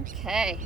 Okay.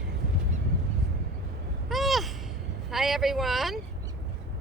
Hi everyone.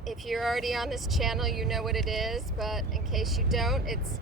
If you're already on this channel, you know what it is, but in case you don't, it's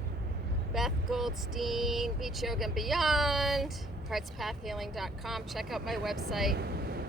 Beth Goldstein, Beach Yoga and Beyond, heartspathhealing.com. Check out my website.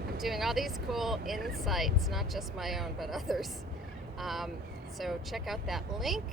I'm doing all these cool insights, not just my own, but others. So check out that link.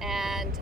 And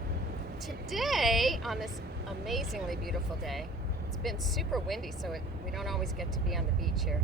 today, on this amazingly beautiful day, it's been super windy, so we don't always get to be on the beach here.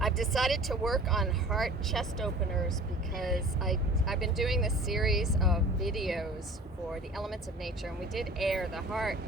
I've decided to work on heart chest openers because I've been doing this series of videos for the elements of nature, and we did air the heart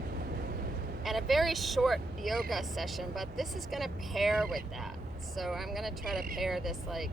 and a very short yoga session, but this is going to pair with that. So I'm going to try to pair this like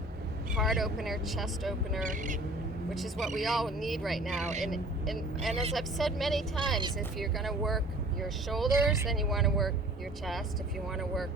heart opener, chest opener, which is what we all need right now. And as I've said many times, if you're going to work your shoulders, then you want to work your chest. If you want to work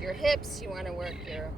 your hips, you want to work your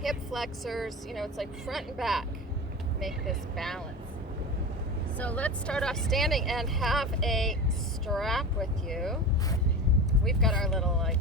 hip flexors. You know, it's like front and back. Make this balance. So let's start off standing and have a strap with you. We've got our little, like,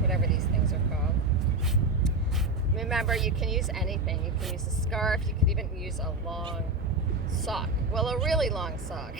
whatever these things are called. Remember, you can use anything. You can use a scarf. You could even use a long sock. Well, a really long sock.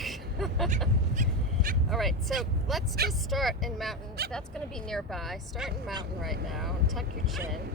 All right, so let's just start in mountain. That's going to be nearby. Start in mountain right now. Tuck your chin.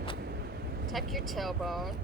Tuck your tailbone.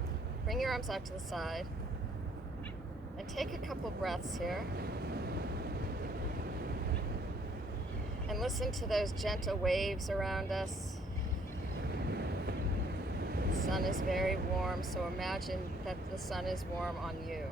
Bring your arms out to the side. And take a couple breaths here. And listen to those gentle waves around us. The sun is very warm, so imagine that the sun is warm on you.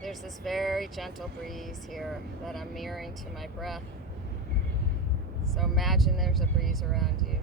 There's this very gentle breeze here that I'm mirroring to my breath. So imagine there's a breeze around you.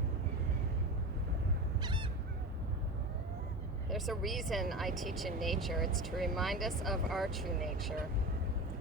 There's a reason I teach in nature. It's to remind us of our true nature,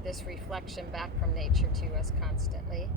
this reflection back from nature to us constantly.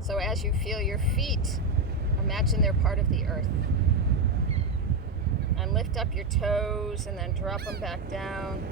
So as you feel your feet, imagine they're part of the earth. And lift up your toes and then drop them back down.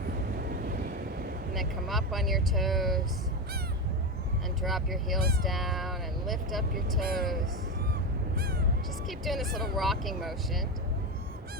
And then come up on your toes and drop your heels down and lift up your toes. Just keep doing this little rocking motion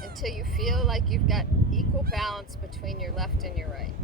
until you feel like you've got equal balance between your left and your right.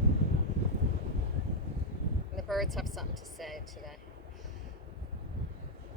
And the birds have something to say today.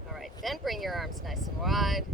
All right, then bring your arms nice and wide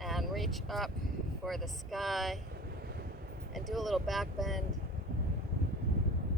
and reach up for the sky and do a little back bend.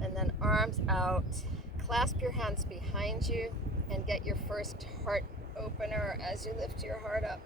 And then arms out. Clasp your hands behind you and get your first heart opener as you lift your heart up.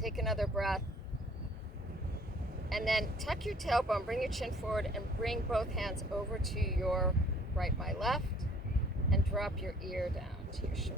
Take another breath. And then tuck your tailbone, bring your chin forward, and bring both hands over to your right, my left, and drop your ear down to your shoulder.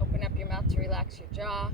Open up your mouth to relax your jaw.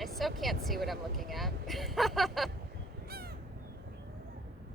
I so can't see what I'm looking at.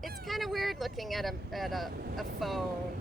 It's kind of weird looking at a phone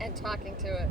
and talking to it.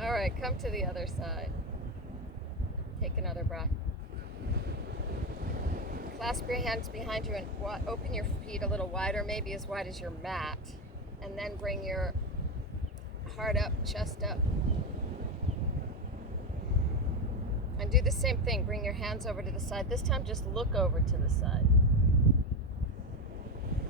All right, come to the other side. Take another breath. Clasp your hands behind you and open your feet a little wider, maybe as wide as your mat. And then bring your heart up, chest up. And do the same thing. Bring your hands over to the side. This time just look over to the side.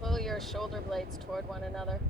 Pull your shoulder blades toward one another.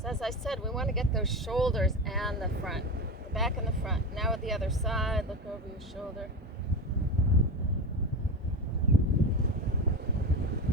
So as I said, we want to get those shoulders and the front. The back and the front. Now at the other side, look over your shoulder.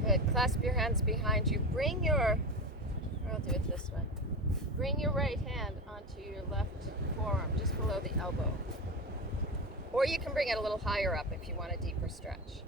Good. Clasp your hands behind you. I'll do it this way. Bring your right hand onto your left forearm, just below the elbow. Or you can bring it a little higher up if you want a deeper stretch.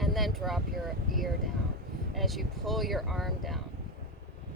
And then drop your ear down as you pull your arm down.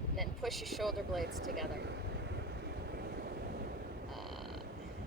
And then push your shoulder blades together.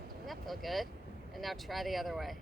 Doesn't that feel good? And now try the other way.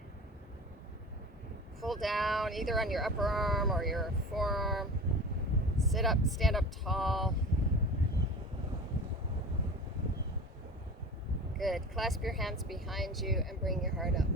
Pull down either on your upper arm or your forearm. Sit up, stand up tall. Good. Clasp your hands behind you and bring your heart up.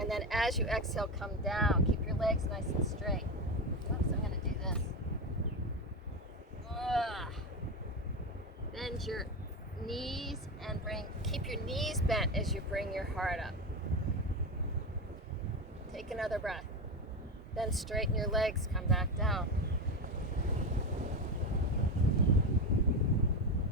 And then as you exhale, come down. Keep your legs nice and straight. Oops, I'm going to do this. Bend your knees and keep your knees bent as you bring your heart up. Take another breath. Then straighten your legs, come back down.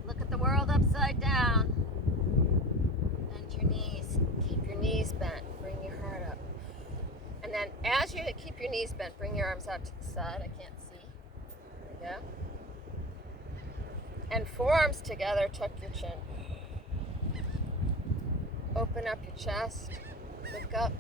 Look at the world upside down. Bend your knees. Keep your knees bent. Bring your heart up. And then as you keep your knees bent, bring your arms out to the side. I can't see. There you go. And forearms together, tuck your chin. Open up your chest. Look up.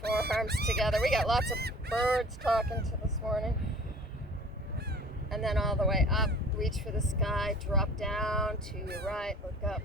Forearms together. We got lots of birds talking to this morning. And then all the way up. Reach for the sky. Drop down to your right. Look up.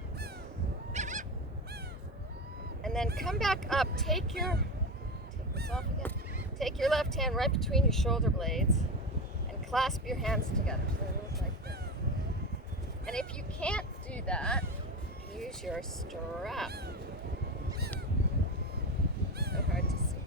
And then come back up. Take this off again. Take your left hand right between your shoulder blades and clasp your hands together. So it looks like this. And if you can't do that, use your strap. So hard to see.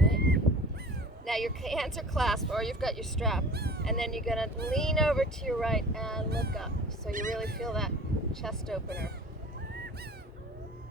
Right? Now your hands are clasped, or you've got your strap, and then you're gonna lean over to your right and look up, so you really feel that chest opener.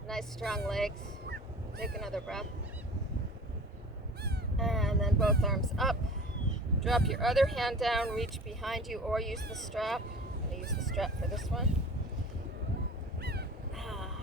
Nice strong legs. Take another breath. And then both arms up. Drop your other hand down, reach behind you, or use the strap. I'm gonna use the strap for this one.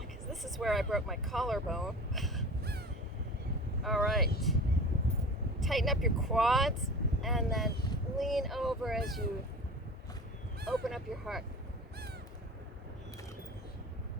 Because this is where I broke my collarbone. All right. Tighten up your quads and then lean over as you open up your heart.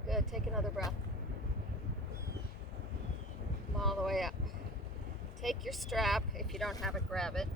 Good. Take another breath. Come all the way up. Take your strap. If you don't have it, grab it.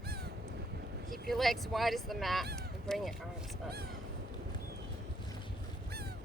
Keep your legs wide as the mat and bring your arms up.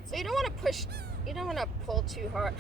So you don't want to push, you don't want to pull too hard.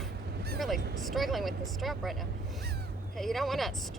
I'm really struggling with this strap right now. Okay, you don't want to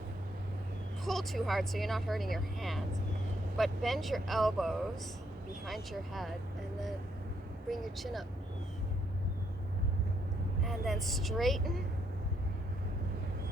pull too hard so you're not hurting your hands. But bend your elbows behind your head and then bring your chin up. And then straighten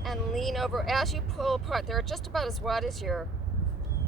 and lean over. As you pull apart, they're just about as wide as your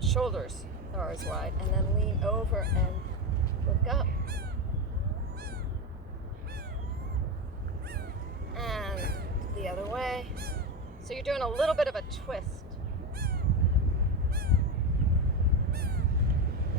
shoulders are as wide. And then lean over and look up. And the other way. So you're doing a little bit of a twist.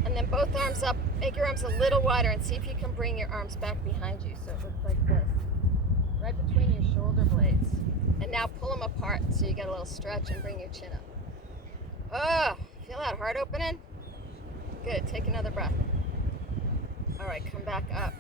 And then both arms up. Make your arms a little wider and see if you can bring your arms back behind you. So it looks like this. Right between your shoulder blades. And now pull them apart so you get a little stretch and bring your chin up. Oh, feel that heart opening? Good, take another breath. All right, come back up.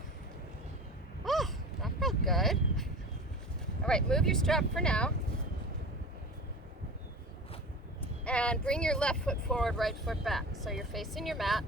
Oh, that felt good. All right, move your strap for now. And bring your left foot forward, right foot back. So you're facing your mat.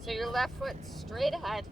So your left foot straight ahead.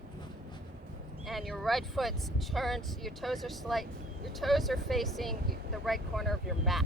And your right foot's turned, your toes are facing the right corner of your mat.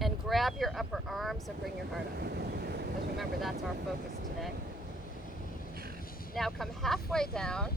And grab your upper arms and bring your heart up. Because remember, that's our focus today. Now come halfway down.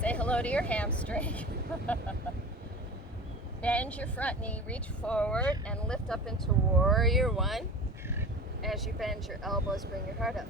Say hello to your hamstring. Bend your front knee, reach forward, and lift up into warrior one. As you bend your elbows, bring your heart up.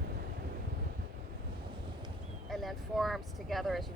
And then forearms together as you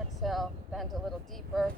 exhale, bend a little deeper,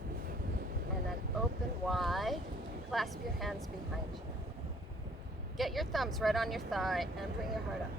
and then open wide, clasp your hands behind you. Get your thumbs right on your thigh and bring your heart up.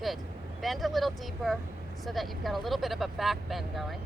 Good. Bend a little deeper so that you've got a little bit of a back bend going.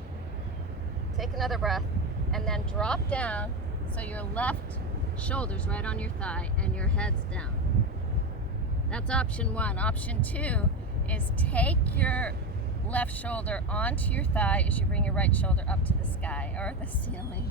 Take another breath, and then drop down so your left shoulder's right on your thigh and your head's down. That's option one. Option two is take your left shoulder onto your thigh as you bring your right shoulder up to the sky or the ceiling.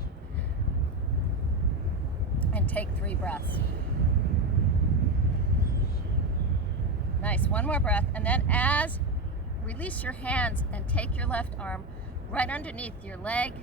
And take 3 breaths. Nice, one more breath. And then release your hands and take your left arm right underneath your leg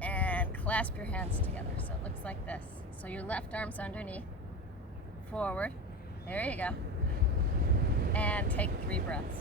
and clasp your hands together. So it looks like this. So your left arm's underneath, forward. There you go. and take 3 breaths.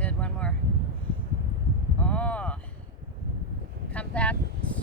Good, one more. Oh. Come back,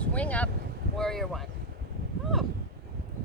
swing up, warrior one. Oh,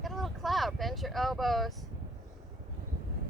get a little cloud. Bend your elbows,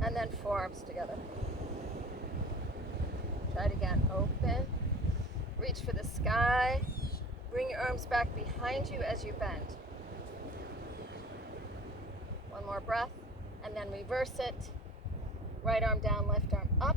and then forearms together. Try it again. Open. Reach for the sky. Bring your arms back behind you as you bend. One more breath, and then reverse it. Right arm down, left arm up.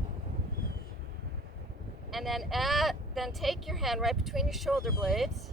And then take your hand right between your shoulder blades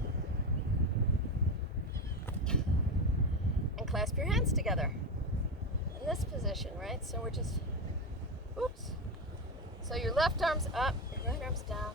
and clasp your hands together in this position, right? So we're just, oops. So your left arm's up, your right arm's down.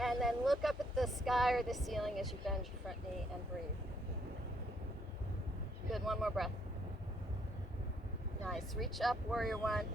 And then look up at the sky or the ceiling as you bend your front knee and breathe. Good, one more breath. Nice, reach up, warrior one.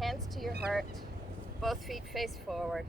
Hands to your heart, both feet face forward.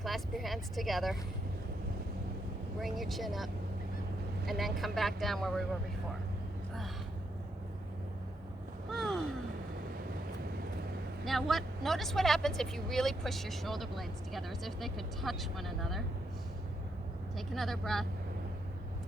Clasp your hands together. Bring your chin up. And then come back down where we were before. Now notice what happens if you really push your shoulder blades together, as if they could touch one another. Take another breath,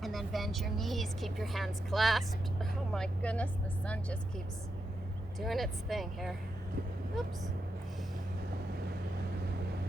and then bend your knees, keep your hands clasped. Oh my goodness, the sun just keeps doing its thing here. Oops.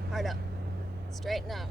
Hard up, straighten out.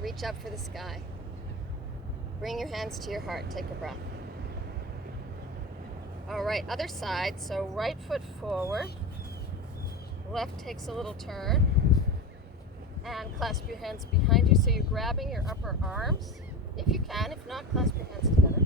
Reach up for the sky. Bring your hands to your heart, take a breath. All right, other side, so right foot forward, left takes a little turn, and clasp your hands behind you so you're grabbing your upper arms, if you can. If not, clasp your hands together.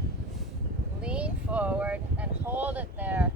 Lean forward and hold it there,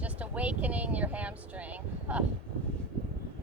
just awakening your hamstring.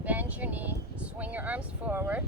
Bend your knee, swing your arms forward,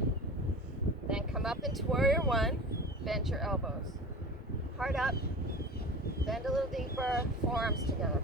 then come up into warrior one, bend your elbows. Heart up. Bend a little deeper, forearms together.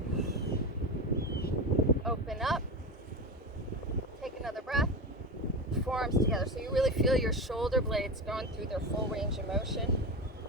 Open up. Take another breath. Forearms together. So you really feel your shoulder blades going through their full range of motion.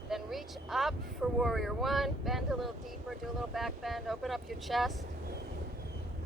Then reach up for warrior one. Bend a little deeper. Do a little back bend. Open up your chest.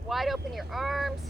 Wide open your arms.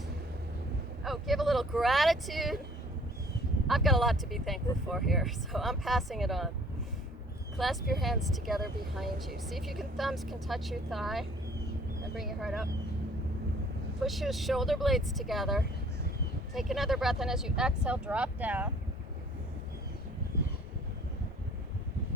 Oh, give a little gratitude. I've got a lot to be thankful for here, so I'm passing it on. Clasp your hands together behind you. See if your thumbs can touch your thigh, and bring your heart up. Push your shoulder blades together. Take another breath, and as you exhale, drop down.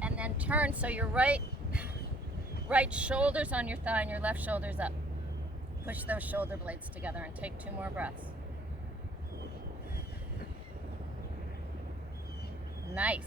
And then turn so your right shoulder's on your thigh and your left shoulder's up. Push those shoulder blades together and take 2 more breaths. Nice.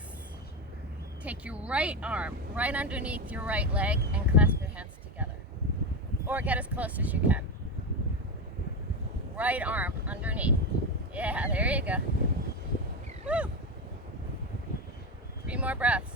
Take your right arm right underneath your right leg and clasp your hands together. Or get as close as you can. Right arm underneath. Yeah, there you go. Woo! 3 more breaths.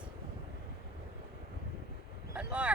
1 more. All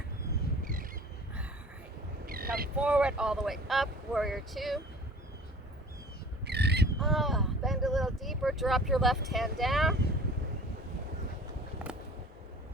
right. Come forward all the way up, warrior two. Bend a little deeper, drop your left hand down.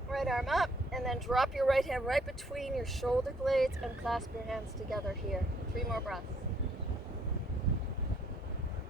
Right arm up, and then drop your right hand right between your shoulder blades and clasp your hands together here. 3 more breaths.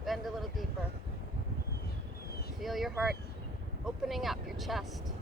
Bend a little deeper. Feel your heart opening up, your chest.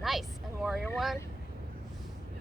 Nice. And warrior one.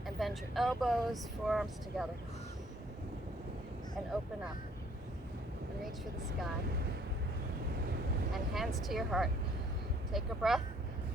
And bend your elbows, forearms together. And open up. And reach for the sky. And hands to your heart. Take a breath,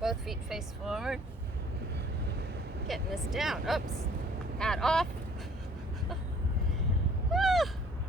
both feet face forward. Getting this down. Oops. Hat off.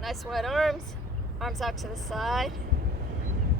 Nice wide arms. Arms out to the side.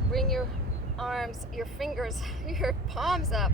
Bring your arms, your fingers, your palms up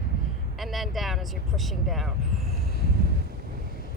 and then down as you're pushing down.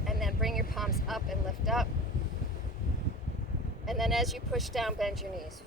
And then bring your palms up and lift up. And then as you push down, bend your knees.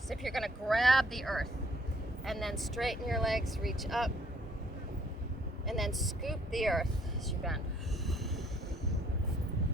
As if you're going to grab the earth. And then straighten your legs, reach up, and then scoop the earth as you bend.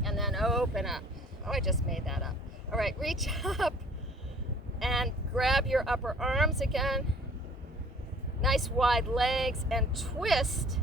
And then open up. Oh, I just made that up. All right, reach up and grab your upper arms again. Nice wide legs and twist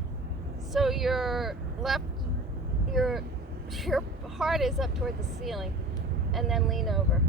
So your heart is up toward the ceiling, and then lean over.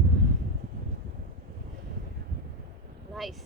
Nice.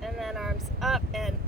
And then arms up and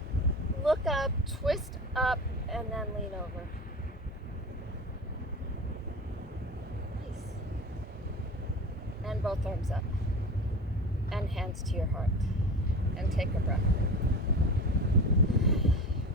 look up, twist up, and then lean over. Nice. And both arms up. And hands to your heart. And take a breath.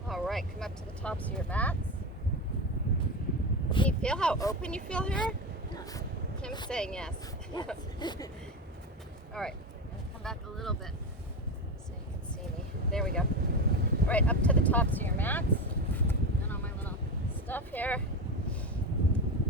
All right, come up to the tops of your mats. Can you feel how open you feel here? Kim's saying yes. All right, come back a little bit so you can see me. There we go. All right, up to the tops of your mats. And all my little stuff here.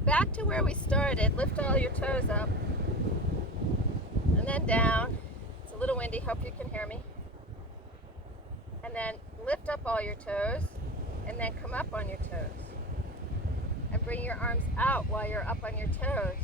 Back to where we started. Lift all your toes up. And then down. It's a little windy. Hope you can hear me. And then lift up all your toes. And then come up on your toes. And bring your arms out while you're up on your toes.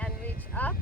And reach up.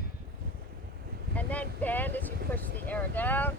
And then bend as you push the air down.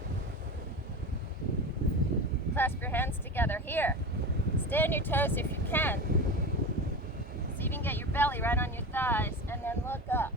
Clasp your hands together here. Stay on your toes if you can. So you can get your belly right on your thighs. And then look up.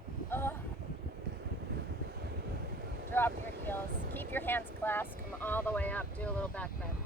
Drop your heels. Keep your hands clasped. Come all the way up. Do a little back bend.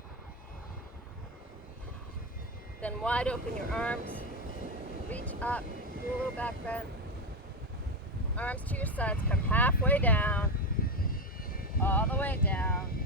Then wide open your arms. Reach up. Do a little back bend. Arms to your sides. Come halfway down. All the way down.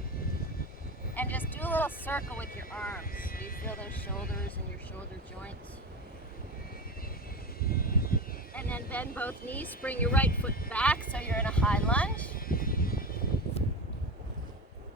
And just do a little circle with your arms. So you feel those shoulders and your shoulder joints. And then bend both knees. Bring your right foot back so you're in a high lunge.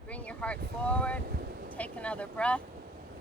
Bring your heart forward. Take another breath.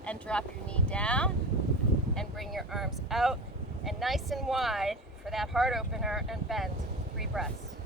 And drop your knee down. And bring your arms out. And nice and wide for that heart opener and bend. 3 breaths.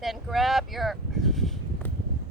Then grab your,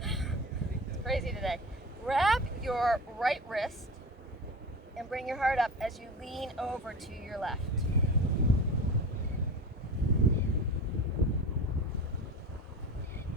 it's crazy today. Grab your right wrist and bring your heart up as you lean over to your left.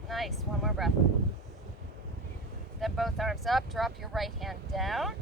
Nice, one more breath. Then both arms up, drop your right hand down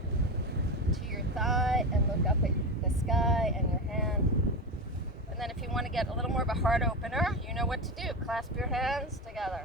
to your thigh and look up at the sky and your hand. And then if you want to get a little more of a heart opener, you know what to do. Clasp your hands together.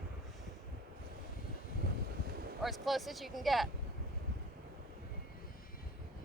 Or as close as you can get.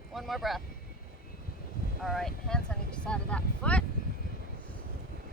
One more breath. All right, hands on either side of that foot.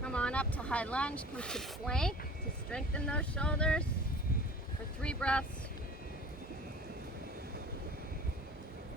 Come on up to high lunge. Come to plank to strengthen those shoulders for 3 breaths.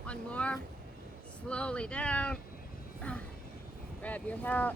One more. Slowly down. Grab your hat.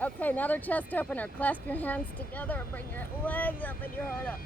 Okay, another chest opener. Clasp your hands together and bring your legs up and your heart up.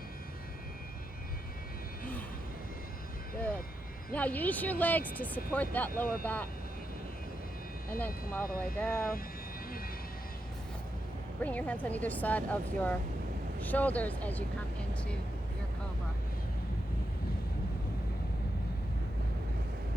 Good. Now use your legs to support that lower back. And then come all the way down. Bring your hands on either side of your shoulders as you come into your cobra.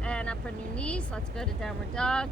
And up on your knees, let's go to downward dog.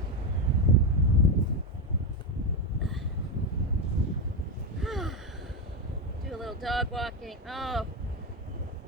Do a little dog walking. Oh,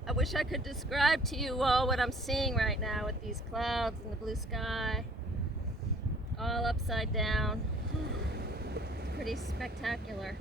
I wish I could describe to you all what I'm seeing right now with these clouds and the blue sky. All upside down. It's pretty spectacular.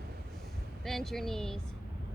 Bend your knees.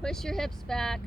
Push your hips back.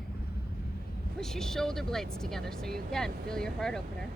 Push your shoulder blades together so you again feel your heart opener.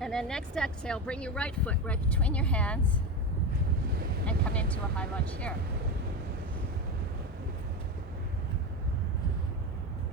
And then next exhale, bring your right foot right between your hands and come into a high lunge here.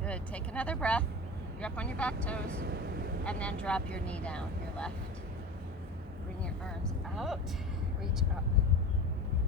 Good, take another breath. You're up on your back toes and then drop your knee down, your left. Bring your arms out, reach up.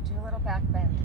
Do a little back bend.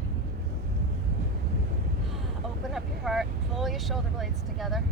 Open up your heart, pull your shoulder blades together.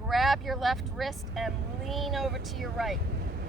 Grab your left wrist and lean over to your right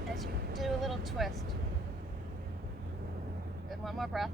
as you do a little twist. Good, one more breath.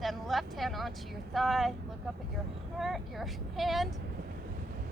Then left hand onto your thigh, look up at your heart, your hand,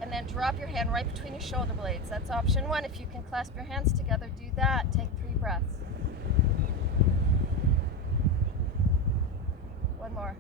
and then drop your hand right between your shoulder blades. That's option 1. If you can clasp your hands together, do that. Take 3 breaths. One more.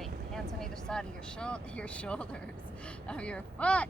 Great. Hands on either side of your shoulders of your foot.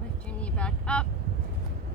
Lift your knee back up.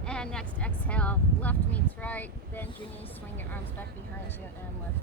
And next exhale, left meets right. Bend your knees, swing your arms back behind you, and lift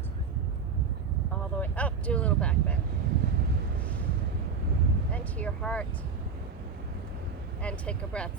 all the way up. Do a little back bend. And to your heart. And take a breath.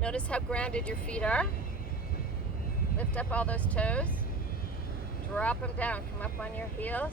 Notice how grounded your feet are. Lift up all those toes. Drop them down. Come up on your heels.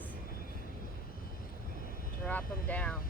Drop them down.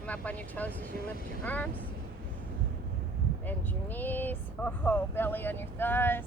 Come up on your toes as you lift your arms. Bend your knees. Oh, belly on your thighs.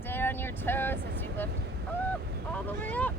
Stay on your toes as you lift up, all the way up.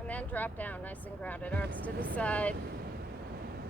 And then drop down, nice and grounded. Arms to the side.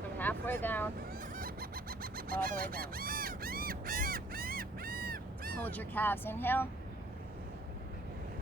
Come halfway down. All the way down. Hold your calves. Inhale.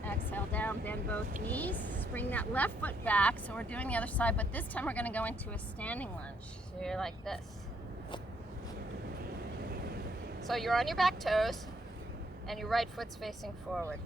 Exhale down, bend both knees. Bring that left foot back. So we're doing the other side, but this time we're going to go into a standing lunge. So you're like this. So you're on your back toes, and your right foot's facing forward.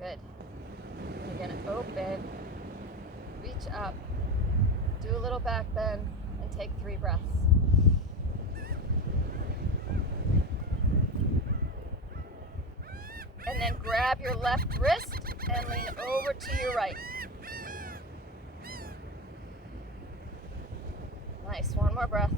Good. You're going to open, reach up, do a little back bend, and take 3 breaths. And then grab your left wrist and lean over to your right. Nice, one more breath.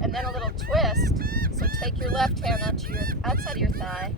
And then a little twist. So take your left hand onto your outside of your thigh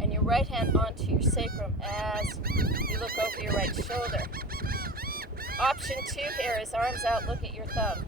and your right hand onto your sacrum as you look over your right shoulder. Option 2 here is arms out, look at your thumb.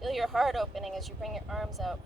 Feel your heart opening as you bring your arms out.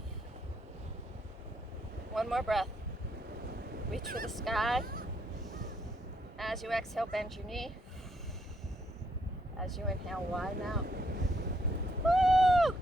One more breath. Reach for the sky. As you exhale, bend your knee. As you inhale, widen out. Woo!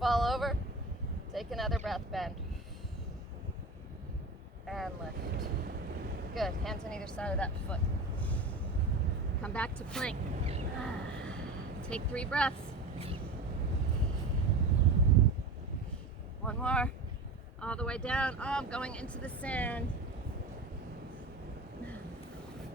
Fall over. Take another breath, bend. And lift. Good. Hands on either side of that foot. Come back to plank. Take 3 breaths. One more. All the way down. Oh, I'm going into the sand.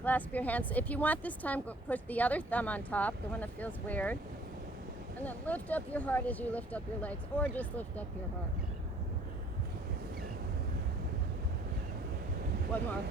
Clasp your hands. If you want this time, put the other thumb on top, the one that feels weird. And then lift up your heart as you lift up your legs, or just lift up your heart. One more.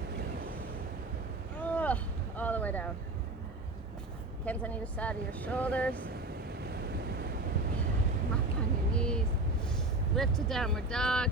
All the way down. Hands on either side of your shoulders. Come up on your knees. Lift to downward dog.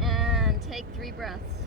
And take 3 breaths.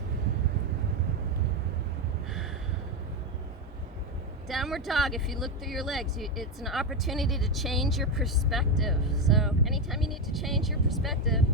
Downward dog, if you look through your legs, it's an opportunity to change your perspective. So anytime you need to change your perspective,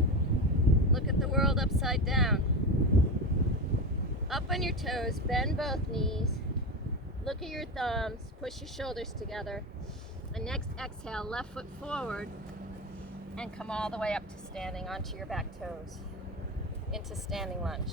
look at the world upside down. Up on your toes, bend both knees, look at your thumbs, push your shoulders together, and next exhale, left foot forward, and come all the way up to standing onto your back toes, into standing lunge.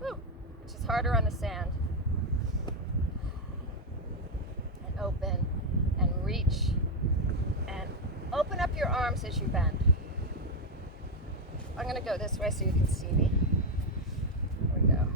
Woo, which is harder on the sand. And open, and reach, and open up your arms as you bend. I'm gonna go this way so you can see me. There we go.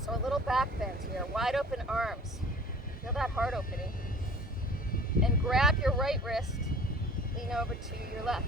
So a little back bend here, wide open arms. Feel that heart opening. And grab your right wrist, lean over to your left.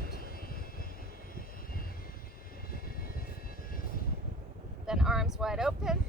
Then arms wide open.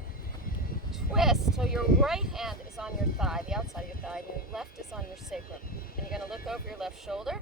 Twist so your right hand is on your thigh, the outside of your thigh, and your left is on your sacrum. And you're going to look over your left shoulder.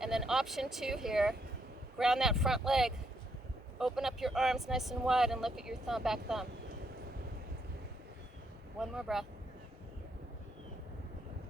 And then option 2 here, ground that front leg. Open up your arms nice and wide and look at your back thumb. One more breath.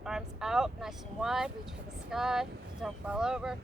Arms out, nice and wide, reach for the sky, don't fall over.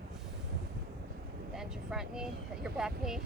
Bend your front knee, your back knee.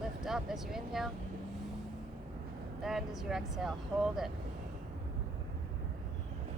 Lift up as you inhale. Bend as you exhale, hold it.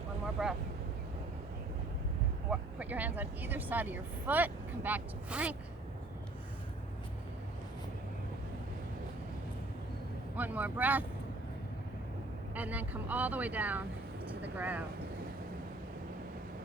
One more breath. Put your hands on either side of your foot, come back to plank. One more breath. And then come all the way down to the ground.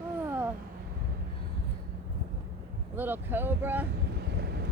Oh. Little cobra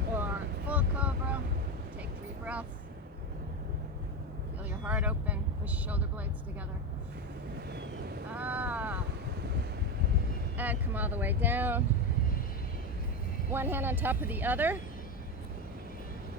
or full cobra. Take 3 breaths. Feel your heart open. Push shoulder blades together. And come all the way down. One hand on top of the other.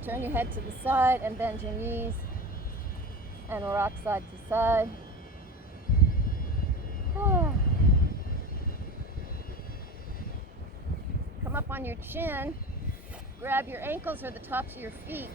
Turn your head to the side and bend your knees. And rock side to side. Come up on your chin. Grab your ankles or the tops of your feet.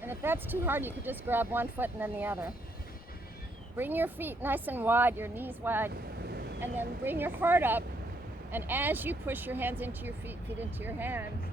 And if that's too hard, you could just grab one foot and then the other. Bring your feet nice and wide, your knees wide, and then bring your heart up. And as you push your hands into your feet, feet into your hands,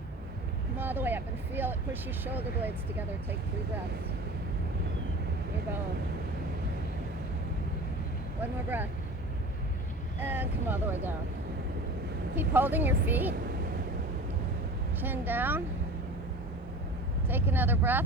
come all the way up and feel it. Push your shoulder blades together. Take 3 breaths. Here you go. One more breath. And come all the way down. Keep holding your feet. Chin down. Take another breath.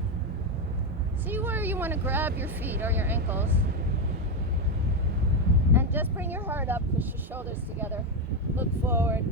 See where you want to grab your feet or your ankles. And just bring your heart up, push your shoulders together, look forward.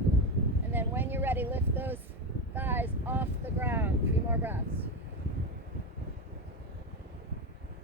And then when you're ready, lift those thighs off the ground. 3 more breaths.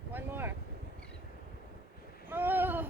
One more. Oh.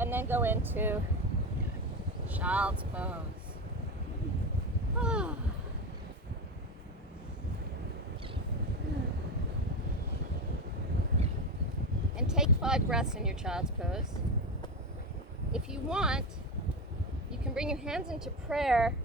And then go into child's pose. Oh. And take 5 breaths in your child's pose. If you want, you can bring your hands into prayer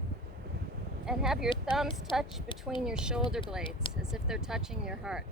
and have your thumbs touch between your shoulder blades as if they're touching your heart.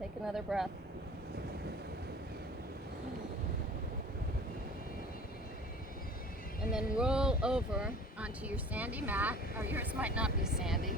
Take another breath. And then roll over onto your sandy mat, or yours might not be sandy.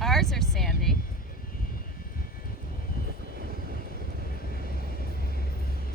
Ours are sandy.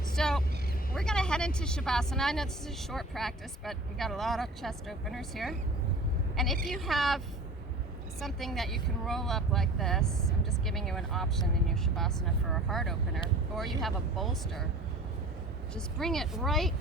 So we're going to head into Shavasana. I know this is a short practice, but we've got a lot of chest openers here. And if you have something that you can roll up like this, I'm just giving you an option in your Shavasana for a heart opener, or you have a bolster, just bring it right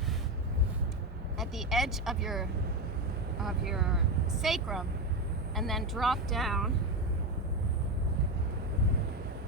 at the edge of your sacrum and then drop down.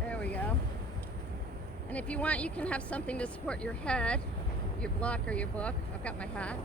There we go. And if you want, you can have something to support your head, your block or your book. I've got my hat.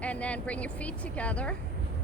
And then bring your feet together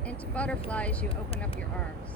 into butterfly as you open up your arms.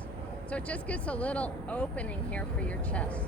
So it just gives a little opening here for your chest.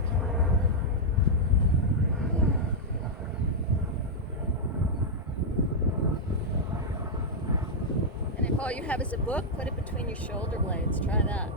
All you have is a book, put it between your shoulder blades. Try that.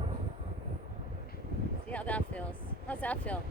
See how that feels. How's that feel?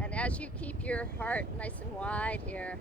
And as you keep your heart nice and wide here,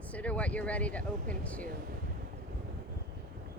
consider what you're ready to open to,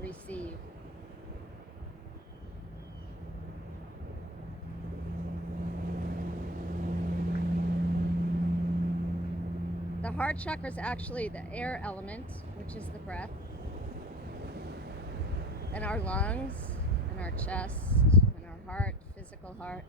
receive. The heart chakra is actually the air element, which is the breath, and our lungs, and our chest, and our heart, physical heart.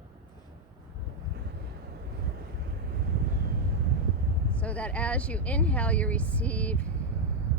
So that as you inhale, you receive,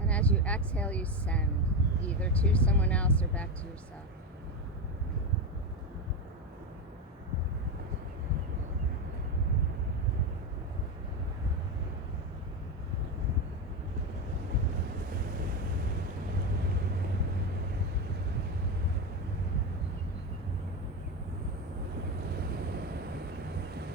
and as you exhale, you send, either to someone else or back to yourself.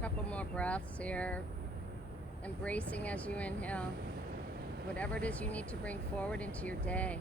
Couple more breaths here, embracing as you inhale whatever it is you need to bring forward into your day,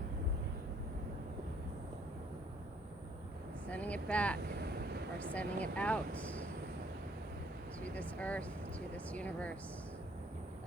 sending it back or sending it out to this earth, to this universe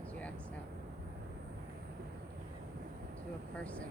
as you exhale, to a person.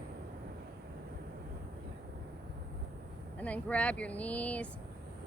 And then grab your knees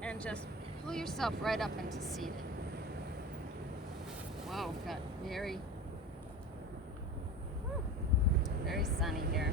and just pull yourself right up into seated. Wow, got very Very sunny here.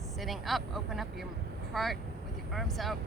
Sitting up, open up your heart with your arms out.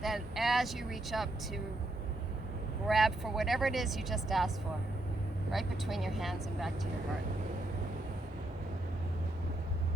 Then as you reach up to grab for whatever it is you just asked for, right between your hands and back to your heart.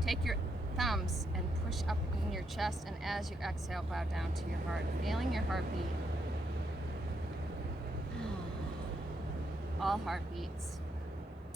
Take your thumbs and push up in your chest, and as you exhale, bow down to your heart, feeling your heartbeat. All heartbeats.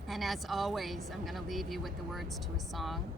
And as always, I'm going to leave you with the words to a song.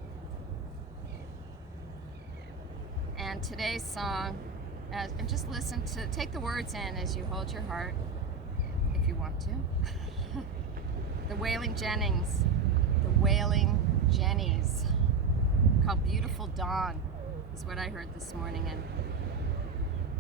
And today's song, and just take the words in as you hold your heart, if you want to. The Wailing Jennies, called Beautiful Dawn, is what I heard this morning, and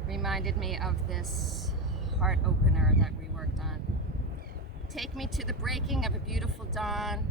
reminded me of this heart opener that we worked on. Take me to the breaking of a beautiful dawn.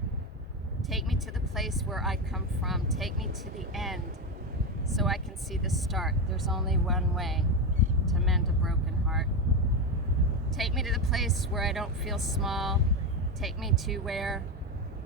Take me to the place where I come from. Take me to the end so I can see the start. There's only one way to mend a broken heart. Take me to the place where I don't feel small. Take me to where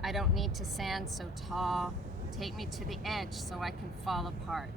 I don't need to stand so tall. Take me to the edge so I can fall apart.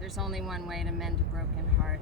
There's only one way to mend a broken heart.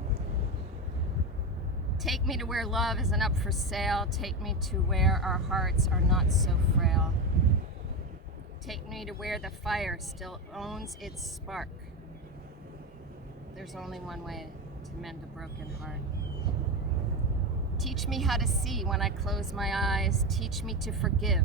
Take me to where love isn't up for sale. Take me to where our hearts are not so frail. Take me to where the fire still owns its spark. There's only one way to mend a broken heart. Teach me how to see when I close my eyes. Teach me to forgive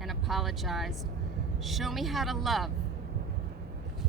and apologize. Show me how to love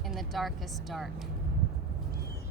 in the darkest dark.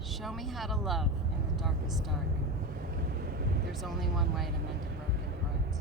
Show me how to love in the darkest dark. There's only one way to mend a broken heart.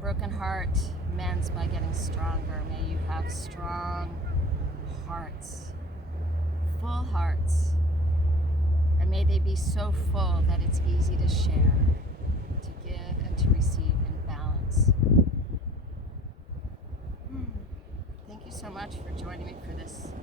Broken heart mends by getting stronger. May you have strong hearts, full hearts, and may they be so full that it's easy to share, to give and to receive in balance. Thank you so much for joining me for this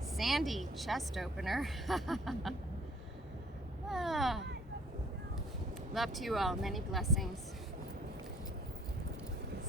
sandy chest opener. Love to you all. Many blessings.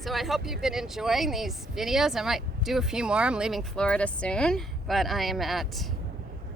So I hope you've been enjoying these videos. I might do a few more. I'm leaving Florida soon, but I am at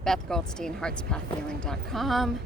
Beth Goldstein, heartspathhealing.com.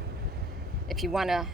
If you want to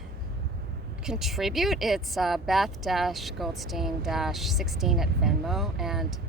contribute, it's Beth-Goldstein-16 at Venmo, and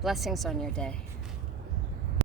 blessings on your day.